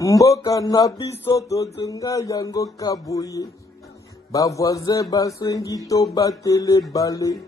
Mboka na biso tozenga yango kaboye. Ba voisin basengi to batele bale.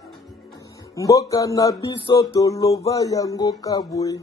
Mboka na biso tolova yango kaboye.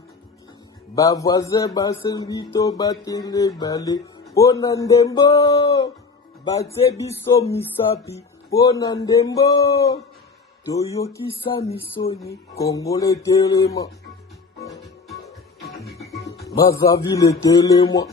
Ba voisin basengi to batele bale. Pona ndembo batse biso misapi. Pona ndembo toyokisa misoni. Congolais telema. Brazzaville telema.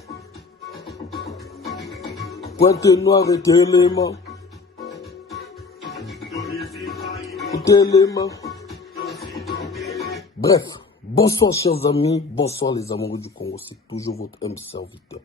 Pointe-Noire telema. Telema. Bref, bonsoir chers amis, bonsoir les amoureux du Congo, c'est toujours votre humble serviteur.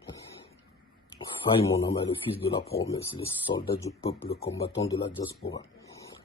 Faille mon âme, le fils de la promesse, le soldat du peuple, le combattant de la diaspora,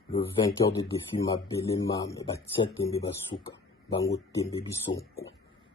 le vainqueur de défis, ma belle mame, batia tembe basuka, bango tembe bisonko,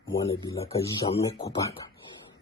moi ne bilaka jamais kopaka,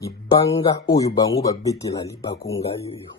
libanga oyo bango babetela libakonga yo.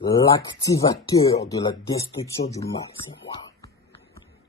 L'activateur de la destruction du mal, c'est moi.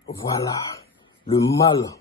Voilà, le mal,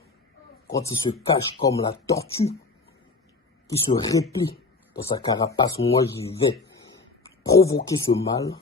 quand il se cache comme la tortue, qui se replie dans sa carapace, moi j'y vais provoquer ce mal.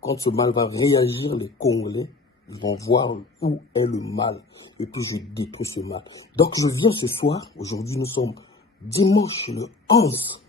Quand ce mal va réagir, les Congolais, ils vont voir où est le mal. Et puis je détruis ce mal. Donc je viens ce soir, aujourd'hui nous sommes dimanche le 11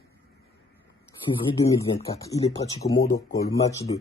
février 2024. Il est pratiquement donc le match de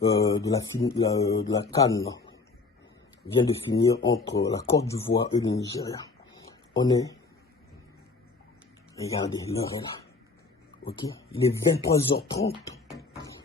la CAN vient de finir entre la Côte d'Ivoire et le Nigeria. On est, regardez, l'heure est là. Ok, il est 23h30.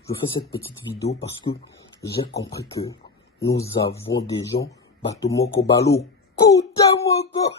Je fais cette petite vidéo parce que j'ai compris que nous avons des gens, Batomoko Balo, Koutamoko.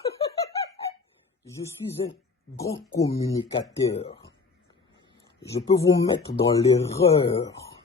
Je suis un grand communicateur. Je peux vous mettre dans l'erreur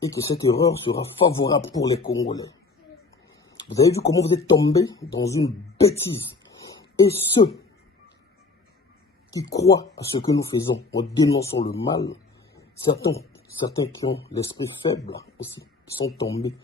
et que cette erreur sera favorable pour les Congolais. Vous avez vu comment vous êtes tombé dans une bêtise. Et ceux qui croient à ce que nous faisons en dénonçant le mal, certains qui ont l'esprit faible aussi, qui sont tombés,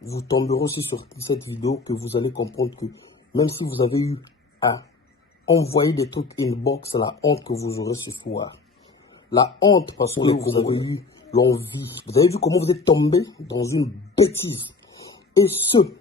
vous tomberez aussi sur cette vidéo que vous allez comprendre que même si vous avez eu à envoyer des trucs inbox, c'est la honte que vous aurez ce soir. La honte parce que vous avez eu l'envie. Vous avez vu comment vous êtes tombé dans une bêtise. Et ceux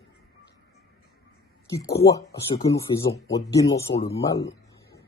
qui croient à ce que nous faisons en dénonçant le mal,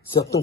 certains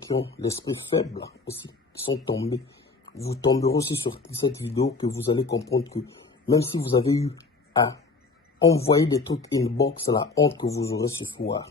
qui ont l'esprit faible aussi, qui sont tombés, vous tomberez aussi sur cette vidéo que vous allez comprendre que même si vous avez eu à envoyer des trucs inbox, c'est la honte que vous aurez ce soir.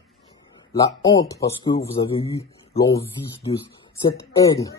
La honte parce que vous avez eu l'envie de cette haine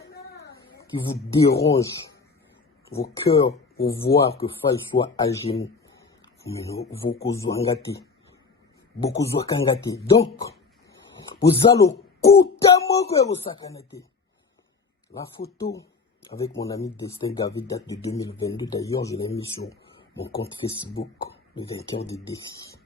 qui vous dérange, vos cœurs pour voir que Faille soit à genoux. Donc, vous allez la photo avec mon ami Destin Gavi date de 2022. D'ailleurs, je l'ai mis sur mon compte Facebook, le vainqueur des défis.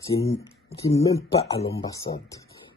C'est même pas à l'ambassade.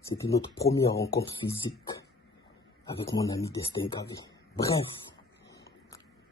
C'était notre première rencontre physique avec mon ami Destin Gavi. Bref,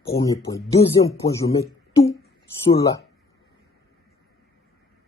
premier point. Deuxième point, je mets tout cela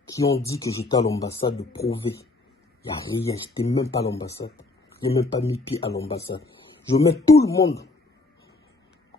qui ont dit que j'étais à l'ambassade de prouver. Il n'y a rien, je n'étais même pas à l'ambassade. Je n'ai même pas mis pied à l'ambassade. Je mets tout le monde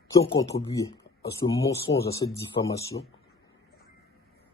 qui ont contribué à ce mensonge, à cette diffamation,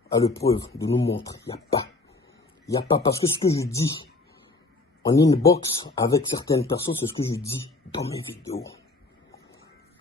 à l'épreuve de nous montrer. Il n'y a pas. Il n'y a pas, parce que ce que je dis en inbox avec certaines personnes, c'est ce que je dis dans mes vidéos.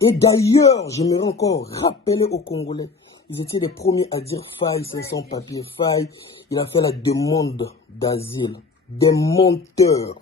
Et d'ailleurs, j'aimerais encore rappeler aux Congolais, ils étaient les premiers à dire Faille, c'est sans papier, Faille, il a fait la demande d'asile. Des menteurs.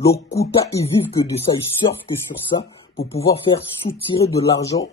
L'Okuta, ils vivent que de ça, ils surfent que sur ça pour pouvoir faire soutirer de l'argent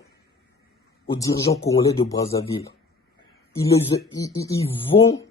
aux dirigeants congolais de Brazzaville. Ils vont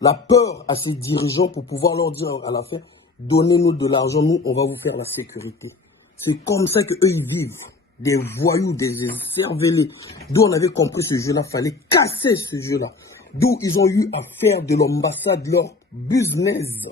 la peur à ces dirigeants pour pouvoir leur dire à la fin, donnez-nous de l'argent, nous, on va vous faire la sécurité. C'est comme ça qu'eux, ils vivent. Des voyous, des cervelés. D'où on avait compris ce jeu-là, fallait casser ce jeu-là. D'où ils ont eu à faire de l'ambassade leur business.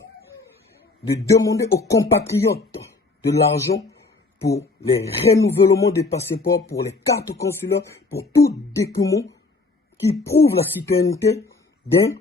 De demander aux compatriotes de l'argent pour les renouvellements des passeports, pour les cartes consulaires, pour tout document qui prouve la citoyenneté d'un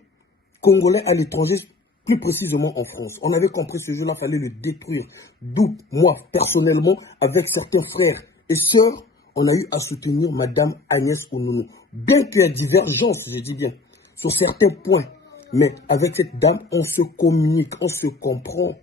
Congolais à l'étranger plus précisément en France. On avait compris ce jeu-là, il fallait le détruire. D'où, moi, personnellement, avec certains frères et sœurs, on a eu à soutenir Madame Agnès Ounonou. Bien qu'il y ait divergence, je dis bien, sur certains points. Mais avec cette dame, on se communique, on se comprend.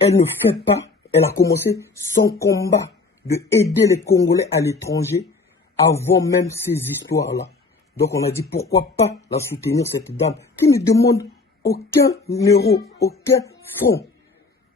Elle ne fait pas, elle a commencé son combat de aider les Congolais à l'étranger avant même ces histoires-là. Donc on a dit pourquoi pas la soutenir, cette dame qui ne demande aucun euro, aucun franc.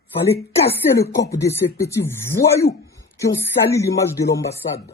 Il fallait casser le corps de ces petits voyous qui ont sali l'image de l'ambassade.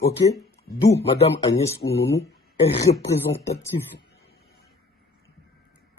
Ok? D'où Madame Agnès Ounonou est représentative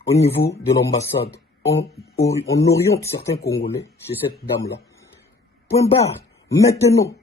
au niveau de l'ambassade. On oriente certains Congolais chez cette dame-là. Point barre. Maintenant,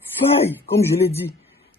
Faye, comme je l'ai dit,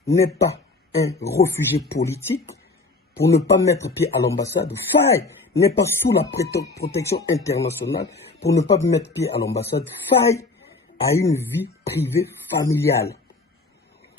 n'est pas un réfugié politique pour ne pas mettre pied à l'ambassade. Faye n'est pas sous la protection internationale pour ne pas mettre pied à l'ambassade. Faye a une vie privée familiale.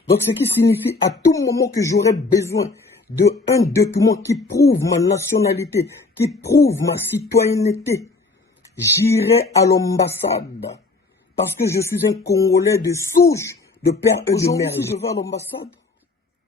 Donc, ce qui signifie à tout moment que j'aurai besoin d'un document qui prouve ma nationalité, qui prouve ma citoyenneté, j'irai à l'ambassade. Parce que je suis un Congolais de souche, de père et de mère. Si je vais à l'ambassade,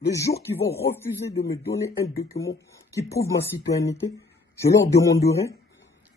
le jour qu'ils vont refuser de me donner un document qui prouve ma citoyenneté, je leur demanderai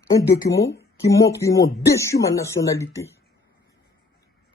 un document qui montre qu'ils m'ont déchu ma nationalité.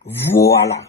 Voilà.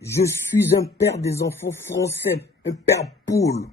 Je suis un père des enfants français, un père poule.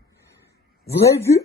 Vous avez vu,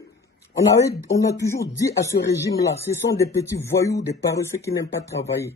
on a toujours dit à ce régime-là, ce sont des petits voyous, des paresseux qui n'aiment pas travailler.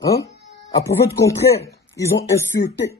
Hein? À prouver le contraire, ils ont insulté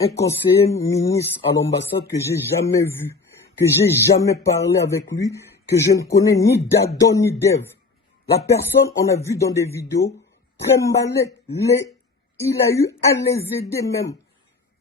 un conseiller ministre à l'ambassade que j'ai jamais vu, que j'ai jamais parlé avec lui, que je ne connais ni d'Adam ni d'Ève. La personne, on a vu dans des vidéos, trimballer, il a eu à les aider même.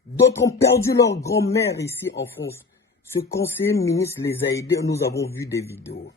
D'autres ont perdu leur grand-mère ici en France. Ce conseiller ministre les a aidés, nous avons vu des vidéos.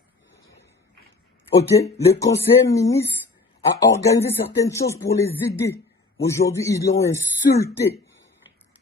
Ok, le conseiller ministre a organisé certaines choses pour les aider. Aujourd'hui, ils l'ont insulté.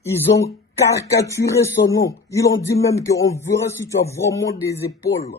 Ils ont caricaturé son nom. Ils ont dit même qu'on verra si tu as vraiment des épaules.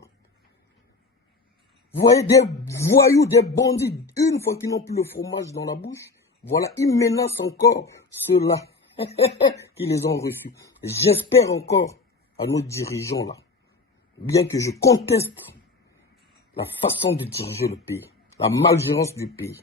Vous voyez, des voyous, des bandits, une fois qu'ils n'ont plus le fromage dans la bouche, voilà, ils menacent encore ceux-là qui les ont reçus. J'espère encore à nos dirigeants là, bien que je conteste la façon de diriger le pays, la malgérance du pays.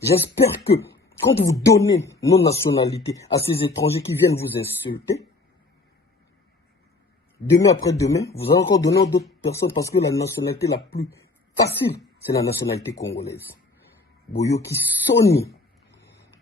J'espère que quand vous donnez nos nationalités à ces étrangers qui viennent vous insulter, demain après demain, vous allez encore donner à d'autres personnes parce que la nationalité la plus facile, c'est la nationalité congolaise. Boyoki Soni.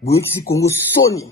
Boyoki Congo Soni.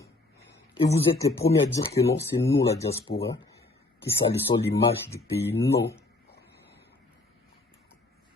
Et vous êtes les premiers à dire que non, c'est nous la diaspora qui salissons l'image du pays. Non.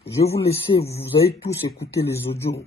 Je vais vous laisser, vous allez tous écouter les audios.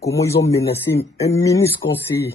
Comment ils ont menacé un ministre conseiller.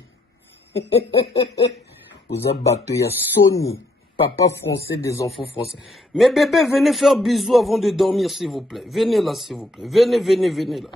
Vous avez battu, il y a Sony, papa français des enfants français. Mais bébé, venez faire bisous avant de dormir, s'il vous plaît. Venez là, s'il vous plaît. Venez, venez, venez là.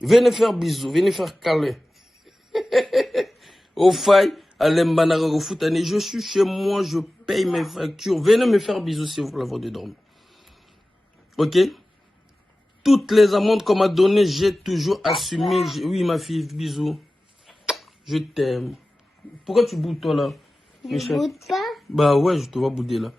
Venez faire bisous, venez faire câlin. Au faille, à l'embanara, au foutane. Je suis chez moi, je paye mes factures. Venez me faire bisous, s'il vous plaît, avant de dormir. Ok? Toutes les amendes qu'on m'a données, j'ai toujours assumé. Oui, ma fille, bisous. Je t'aime. Pourquoi tu boudes, toi, là? Je boude pas. Bah ouais, je te vois bouder, là.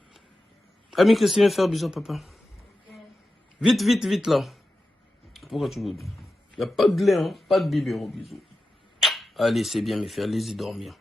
Ami Christine, viens faire bisous, papa. Vite, vite, vite, là. Pourquoi tu boudes? Il n'y a pas de lait, hein? Pas de biberon, bisous. Allez, c'est bien, mes frères, allez-y dormir.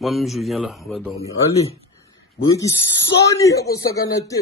Moi-même, je viens là, on va dormir. Allez. Vous voyez qui sonne à Saganate.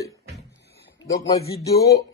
Donc, ma vidéo...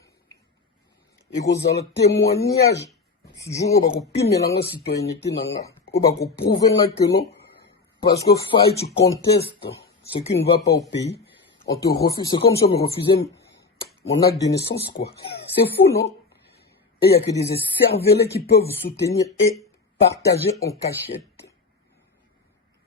Et que vous avez témoignage, toujours vous avez la citoyenneté, vous avez prouvé que non, parce que faille, tu contestes ce qui ne va pas au pays, on te refuse. C'est comme si on me refusait mon acte de naissance, quoi. C'est fou, non? Et il n'y a que des cervelets qui peuvent soutenir et partager en cachette.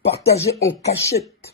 Partager en cachette.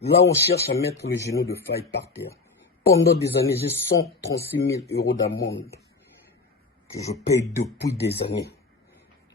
Là, on cherche à mettre le genou de faille par terre. Pendant des années, j'ai 136 000 € d'amende que je paye depuis des années.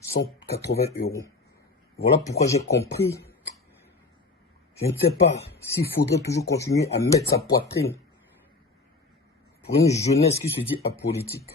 180 €. Voilà pourquoi j'ai compris. Je ne sais pas s'il faudrait toujours continuer à mettre sa poitrine pour une jeunesse qui se dit apolitique,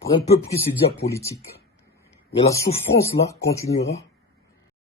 pour un peuple qui se dit apolitique. Mais la souffrance là continuera